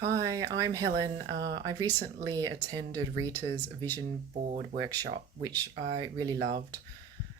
Hi, I'm Helen. I recently attended Rita's vision board workshop, which I really loved.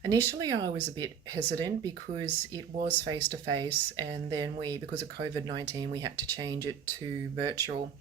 Initially, I was a bit hesitant because it was face to face, and then because of COVID-19, we had to change it to virtual.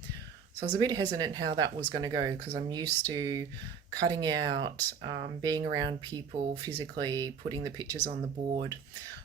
So I was a bit hesitant how that was going to go because I'm used to cutting out, being around people physically, putting the pictures on the board.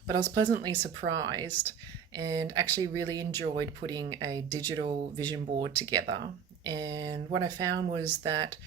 But I was pleasantly surprised and actually really enjoyed putting a digital vision board together. And what I found was that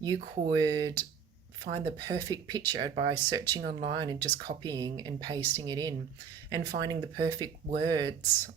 you could find the perfect picture by searching online and just copying and pasting it in and finding the perfect words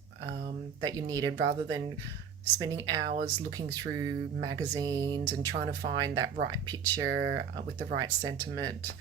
that you needed rather than spending hours looking through magazines and trying to find that right picture with the right sentiment.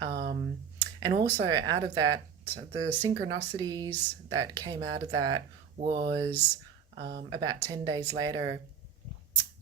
Um, and also, out of that, the synchronicities that came out of that was about 10 days later,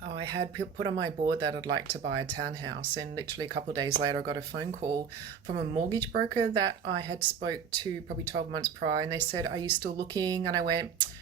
I had put on my board that I'd like to buy a townhouse, and literally a couple of days later, I got a phone call from a mortgage broker that I had spoke to probably 12 months prior, and they said, "Are you still looking?" And I went,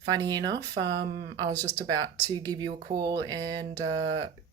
"Funny enough, I was just about to give you a call and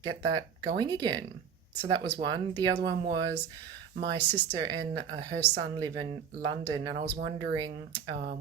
get that going again." So that was one. The other one was my sister and her son live in London, and I was wondering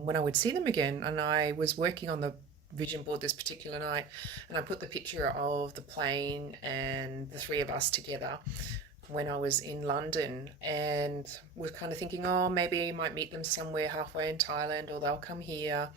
when I would see them again. And I was working on the vision board this particular night, and I put the picture of the plane and the three of us together when I was in London, and was kind of thinking, oh, maybe I might meet them somewhere halfway in Thailand or they'll come here.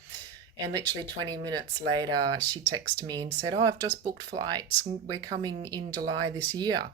And literally 20 minutes later, she texted me and said, "Oh, I've just booked flights. We're coming in July this year."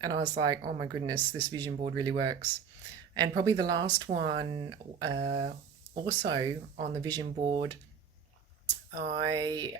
And I was like, "Oh my goodness, this vision board really works." And probably the last one, also on the vision board, I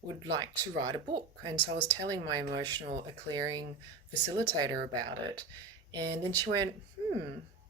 would like to write a book. And so I was telling my emotional clearing facilitator about it. And then she went,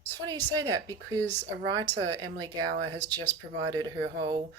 it's funny you say that because a writer, Emily Gower, has just provided her whole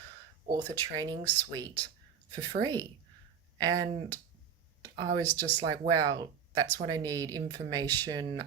author training suite for free. And I was just like, wow, that's what I need, information,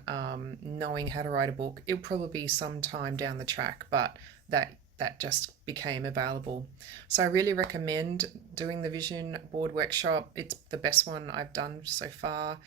knowing how to write a book. It'll probably be some time down the track, but that just became available. So I really recommend doing the vision board workshop. It's the best one I've done so far.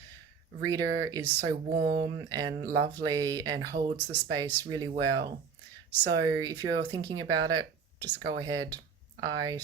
Rita is so warm and lovely and holds the space really well. So if you're thinking about it, just go ahead. I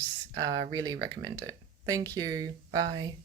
really recommend it. Thank you. Bye.